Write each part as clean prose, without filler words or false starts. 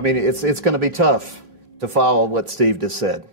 I mean, it's going to be tough to follow what Steve just said,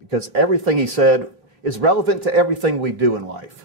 because everything he said is relevant to everything we do in life.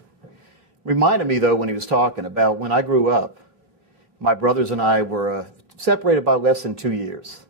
Reminded me, though, when he was talking about when I grew up, my brothers and I were separated by less than 2 years.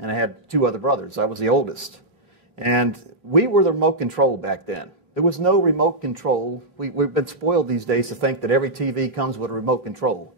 And I had 2 other brothers. I was the oldest. And we were the remote control back then. There was no remote control. We've been spoiled these days to think that every TV comes with a remote control.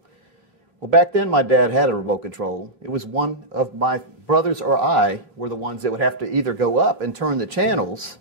Well, back then, my dad had a remote control. It was one of my brothers or I were the ones that would have to either go up and turn the channels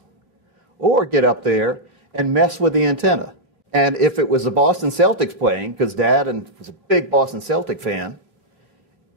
or get up there and mess with the antenna. And if it was the Boston Celtics playing, because Dad was a big Boston Celtic fan,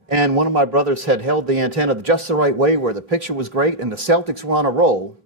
and one of my brothers had held the antenna just the right way where the picture was great and the Celtics were on a roll,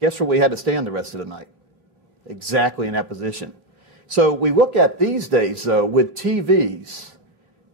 guess where we had to stand the rest of the night? Exactly in that position. So we look at these days, though, with TVs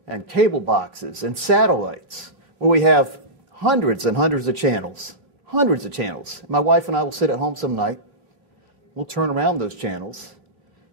and cable boxes and satellites, where we have hundreds and hundreds of channels. Hundreds of channels. My wife and I will sit at home some night. We'll turn around those channels,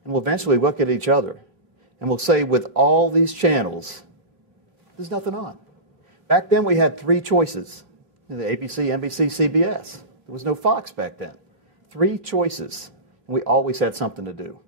and we'll eventually look at each other, and we'll say, with all these channels, there's nothing on. Back then, we had 3 choices. The ABC, NBC, CBS. There was no Fox back then. 3 choices, and we always had something to do.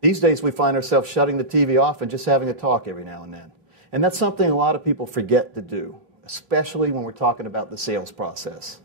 These days, we find ourselves shutting the TV off and just having a talk every now and then. And that's something a lot of people forget to do, especially when we're talking about the sales process.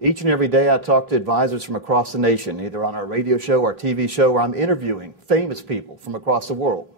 Each and every day, I talk to advisors from across the nation, either on our radio show or TV show, or I'm interviewing famous people from across the world.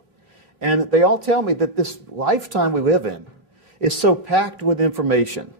And they all tell me that this lifetime we live in is so packed with information.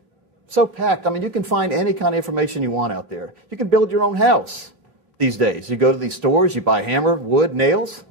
So packed. I mean, you can find any kind of information you want out there. You can build your own house these days. You go to these stores, you buy hammer, wood, nails.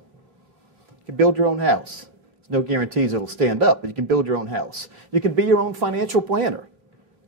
You can build your own house. There's no guarantees it'll stand up, but you can build your own house. You can be your own financial planner.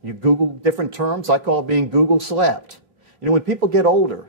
You Google different terms. I call it being Google slapped. You know, when people get older,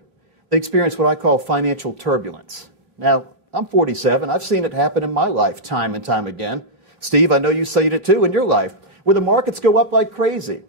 they experience what I call financial turbulence. Now, I'm 47. I've seen it happen in my life time and time again. Steve, I know you've seen it too in your life, where the markets go up like crazy.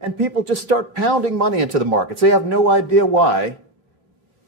And people just start pounding money into the markets. They have no idea why,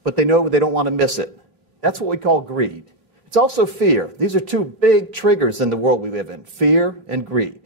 but they know they don't want to miss it. That's what we call greed. It's also fear. These are 2 big triggers in the world we live in, fear and greed.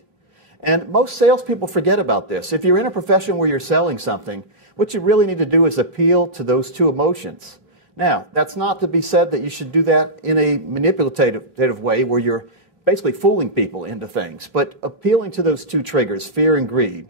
And most salespeople forget about this. If you're in a profession where you're selling something, what you really need to do is appeal to those 2 emotions. Now, that's not to be said that you should do that in a manipulative way where you're basically fooling people into things. But appealing to those 2 triggers, fear and greed,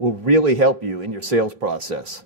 will really help you in your sales process.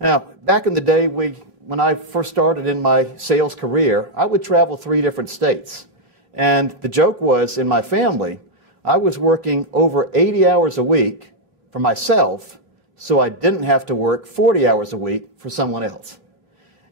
Now, back in the day, when I first started in my sales career, I would travel 3 different states. And the joke was, in my family, I was working over 80 hours a week for myself, so I didn't have to work 40 hours a week for someone else.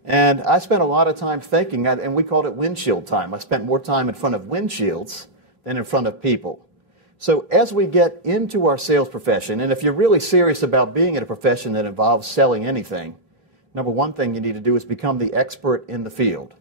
And I spent a lot of time thinking, and we called it windshield time. I spent more time in front of windshields than in front of people. So as we get into our sales profession, and if you're really serious about being in a profession that involves selling anything, number 1 thing you need to do is become the expert in the field.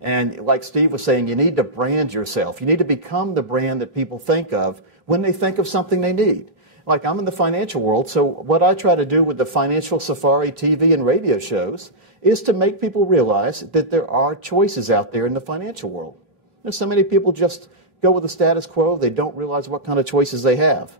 And like Steve was saying, you need to brand yourself. You need to become the brand that people think of when they think of something they need. Like, I'm in the financial world, so what I try to do with the Financial Safari TV and radio shows is to make people realize that there are choices out there in the financial world. There's so many people just go with the status quo. They don't realize what kind of choices they have.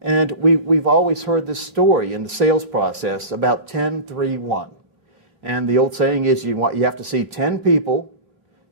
And we've always heard this story in the sales process about 10-3-1. And the old saying is you have to see 10 people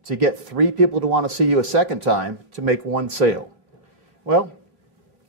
to get 3 people to want to see you a second time to make 1 sale. Well,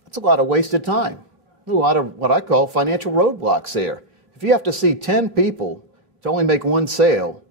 that's a lot of wasted time. There's a lot of what I call financial roadblocks there. If you have to see 10 people to only make 1 sale,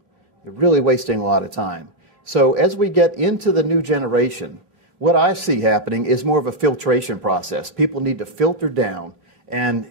you're really wasting a lot of time. So as we get into the new generation, what I see happening is more of a filtration process. People need to filter down and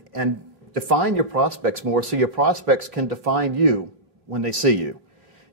define your prospects more so your prospects can define you when they see you.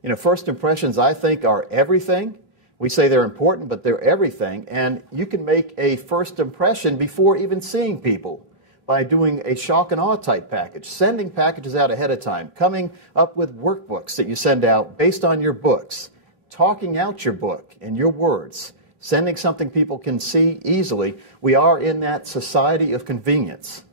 You know, first impressions, I think, are everything. We say they're important, but they're everything. And you can make a first impression before even seeing people by doing a shock and awe type package, sending packages out ahead of time, coming up with workbooks that you send out based on your books, talking out your book in your words, sending something people can see easily. We are in that society of convenience.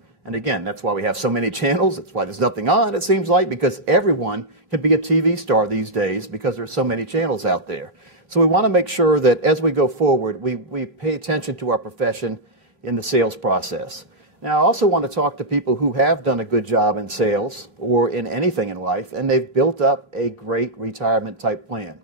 And again, that's why we have so many channels. That's why there's nothing on, it seems like, because everyone can be a TV star these days because there's so many channels out there. So we want to make sure that as we go forward, we pay attention to our profession in the sales process. Now, I also want to talk to people who have done a good job in sales or in anything in life, and they've built up a great retirement type plan.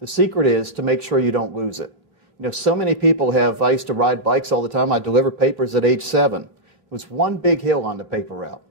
The secret is to make sure you don't lose it. You know, so many people have, I used to ride bikes all the time. I delivered papers at age 7. It was one big hill on the paper route.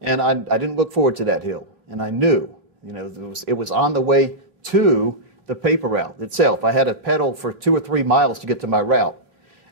And I didn't look forward to that hill. And I knew, you know, it was on the way to the paper route itself. I had to pedal for 2 or 3 miles to get to my route.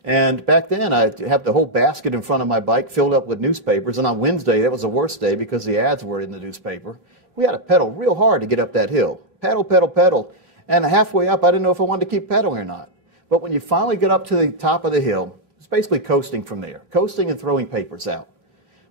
And back then, I'd have the whole basket in front of my bike filled up with newspapers. And on Wednesday, that was the worst day because the ads were in the newspaper. We had to pedal real hard to get up that hill. Pedal, pedal, pedal. And halfway up, I didn't know if I wanted to keep pedaling or not. But when you finally get up to the top of the hill, it's basically coasting from there. Coasting and throwing papers out.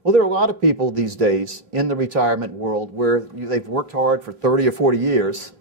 Well, there are a lot of people these days in the retirement world where they've worked hard for 30 or 40 years.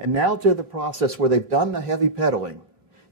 And now to the process where they've done the heavy pedaling,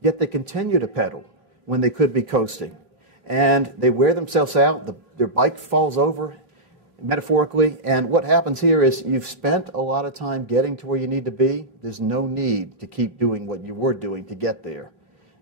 yet they continue to pedal when they could be coasting. And they wear themselves out, their bike falls over, metaphorically, and what happens here is you've spent a lot of time getting to where you need to be. There's no need to keep doing what you were doing to get there.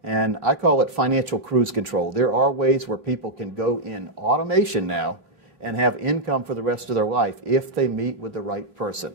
And I call it financial cruise control. There are ways where people can go in automation now and have income for the rest of their life if they meet with the right person.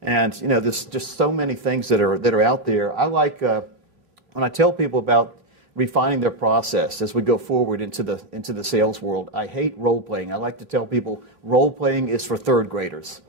And, you know, there's just so many things that are out there. I like, when I tell people about refining their process as we go forward into the sales world, I hate role-playing. I like to tell people role-playing is for third graders.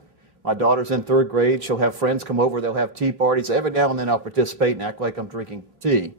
My daughter's in 3rd grade. She'll have friends come over. They'll have tea parties. Every now and then I'll participate and act like I'm drinking tea.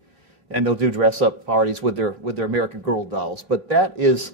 And they'll do dress-up parties with their American Girl dolls. But that is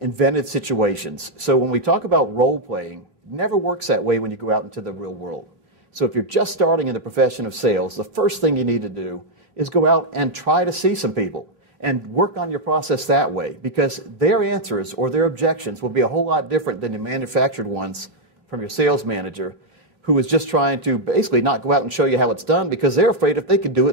invented situations. So when we talk about role-playing, it never works that way when you go out into the real world. So if you're just starting in the profession of sales, the first thing you need to do is go out and try to see some people and work on your process that way, because their answers or their objections will be a whole lot different than the manufactured ones from your sales manager, who is just trying to basically not go out and show you how it's done because they're afraid if they can do it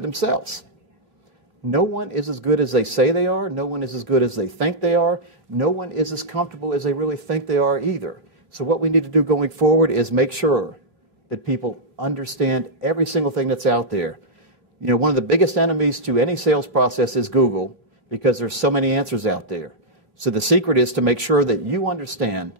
themselves. No one is as good as they say they are. No one is as good as they think they are. No one is as comfortable as they really think they are either. So what we need to do going forward is make sure that people understand every single thing that's out there. You know, one of the biggest enemies to any sales process is Google, because there's so many answers out there. So the secret is to make sure that you understand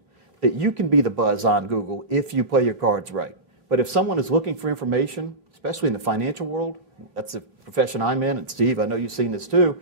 that you can be the buzz on Google if you play your cards right. But if someone is looking for information, especially in the financial world, that's the profession I'm in, and Steve, I know you've seen this too,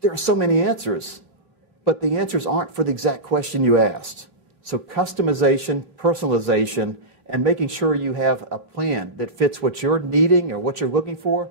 there are so many answers, but the answers aren't for the exact question you asked. So customization, personalization, and making sure you have a plan that fits what you're needing or what you're looking for,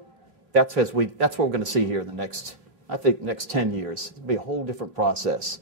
that's what we're going to see here in the next, I think, next 10 years. It'll be a whole different process.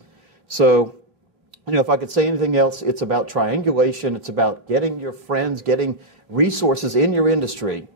So, you know, if I could say anything else, it's about triangulation. It's about getting your friends, getting resources in your industry,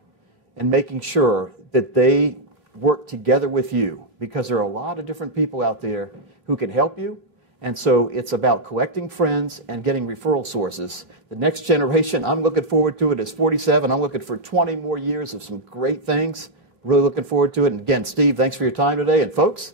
and making sure that they work together with you, because there are a lot of different people out there who can help you. And so it's about collecting friends and getting referral sources. The next generation, I'm looking forward to it. It's 47. I'm looking for 20 more years of some great things. Really looking forward to it. And again, Steve, thanks for your time today. And folks,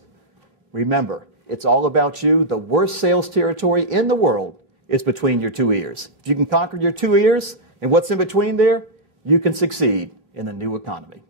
remember, it's all about you. The worst sales territory in the world is between your 2 ears. If you can conquer your 2 ears and what's in between there, you can succeed in the new economy.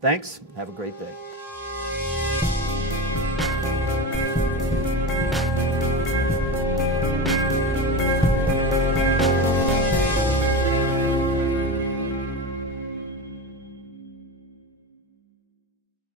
Thanks. Have a great day.